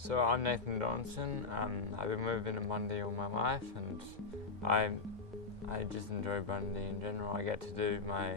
So I'm Nathan Donaldson. I've been moving to Bundy all my life, and I just enjoy Bundy in general. I get to do my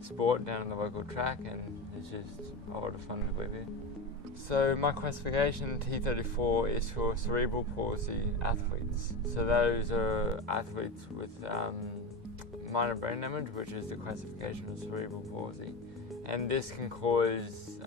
sport down on the local track, and it's just a lot of fun to live here. So my classification T34 is for cerebral palsy athletes. So those are athletes with minor brain damage, which is the classification of cerebral palsy, and this can cause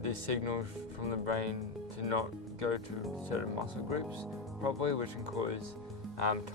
these signals from the brain to not go to certain muscle groups properly, which can cause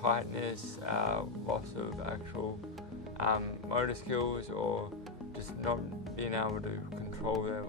tightness, loss of actual motor skills, or just not being able to control their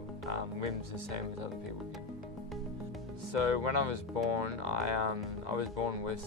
limbs the same as other people can. So when I was born, I was born with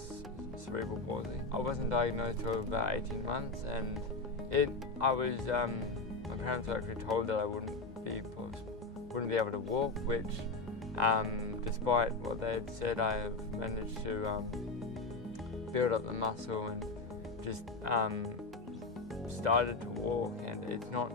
cerebral palsy. I wasn't diagnosed till about 18 months, and my parents were actually told that I wouldn't be able to walk, which despite what they had said, I have managed to build up the muscle and just started to walk, and it's not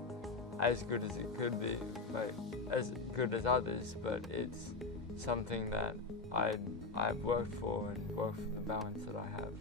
as good as it could be, like as good as others, but it's something that I've worked for and worked for the balance that I have.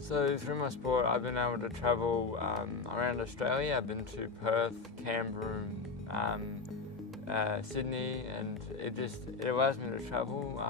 So through my sport, I've been able to travel around Australia. I've been to Perth, Canberra, Sydney, and it allows me to travel.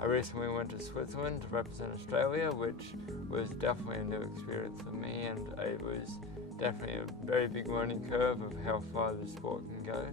I recently went to Switzerland to represent Australia, which was definitely a new experience for me, and it was definitely a very big learning curve of how far the sport can go.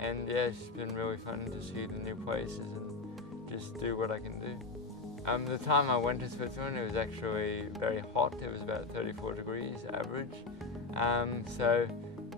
And yeah, it's been really fun to see the new places and just do what I can do. The time I went to Switzerland, it was actually very hot. It was about 34 degrees average. So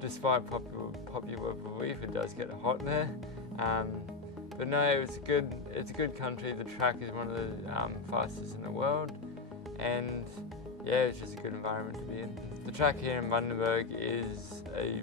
despite popular belief, it does get hot there. But no, it's a good country. The track is one of the fastest in the world, and yeah, it's just a good environment to be in. The track here in Bundaberg is a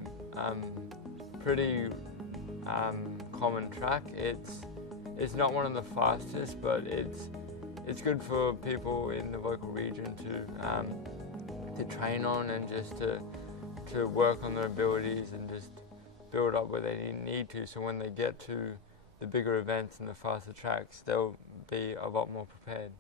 pretty common track. It's not one of the fastest, but it's good for people in the local region to train on, and just to work on their abilities and just build up where they need to, so when they get to the bigger events and the faster tracks, they'll be a lot more prepared.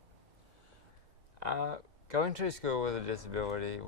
Going to school with a disability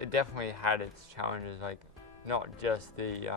it definitely had its challenges, like not just the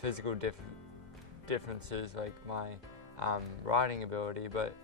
physical differences like my riding ability, but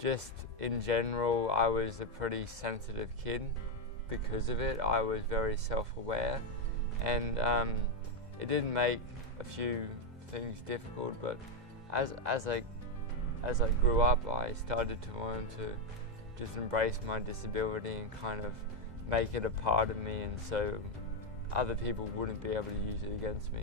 just in general, I was a pretty sensitive kid. Because of it, I was very self-aware, and it did make a few things difficult, but as I grew up, I started to learn to just embrace my disability and kind of make it a part of me, and so other people wouldn't be able to use it against me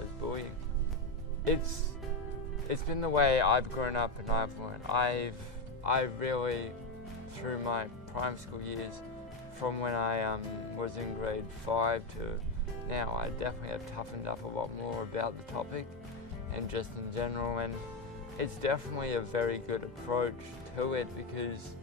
as bullying. It's been the way I've grown up and I've learned. I really, through my primary school years, from when I was in grade 5 to now, I definitely have toughened up a lot more about the topic and just in general, and it's definitely a very good approach to it, because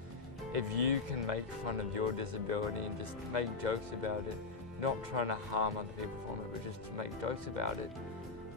if you can make fun of your disability and just make jokes about it, not trying to harm other people from it, but just to make jokes about it,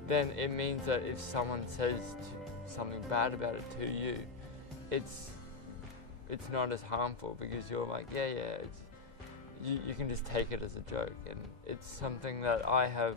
then it means that if someone says something bad about it to you, it's not as harmful, because you're like, yeah, you can just take it as a joke, and it's something that I have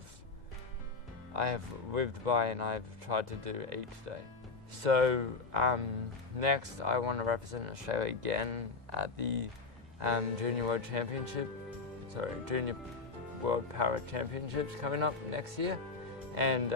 lived by and I've tried to do each day. So next, I want to represent Australia again at the Junior World Para Championships coming up next year, and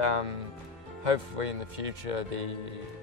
hopefully in the future the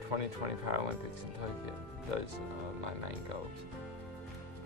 2020 Paralympics in Tokyo. Those are my main goals.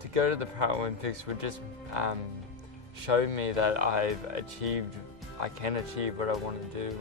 To go to the Paralympics would just show me that I can achieve what I want to do,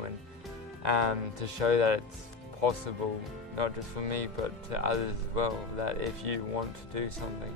and to show that it's possible, not just for me but to others as well, that if you want to do something,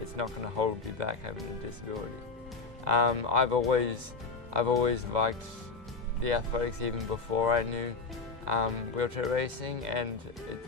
it's not going to hold you back having a disability. I've always liked the athletics even before I knew wheelchair racing, and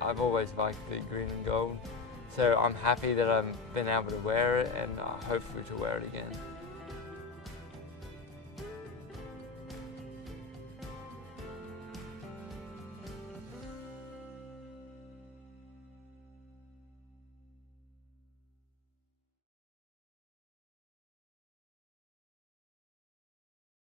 I've always liked the green and gold. So I'm happy that I've been able to wear it, and hopefully to wear it again.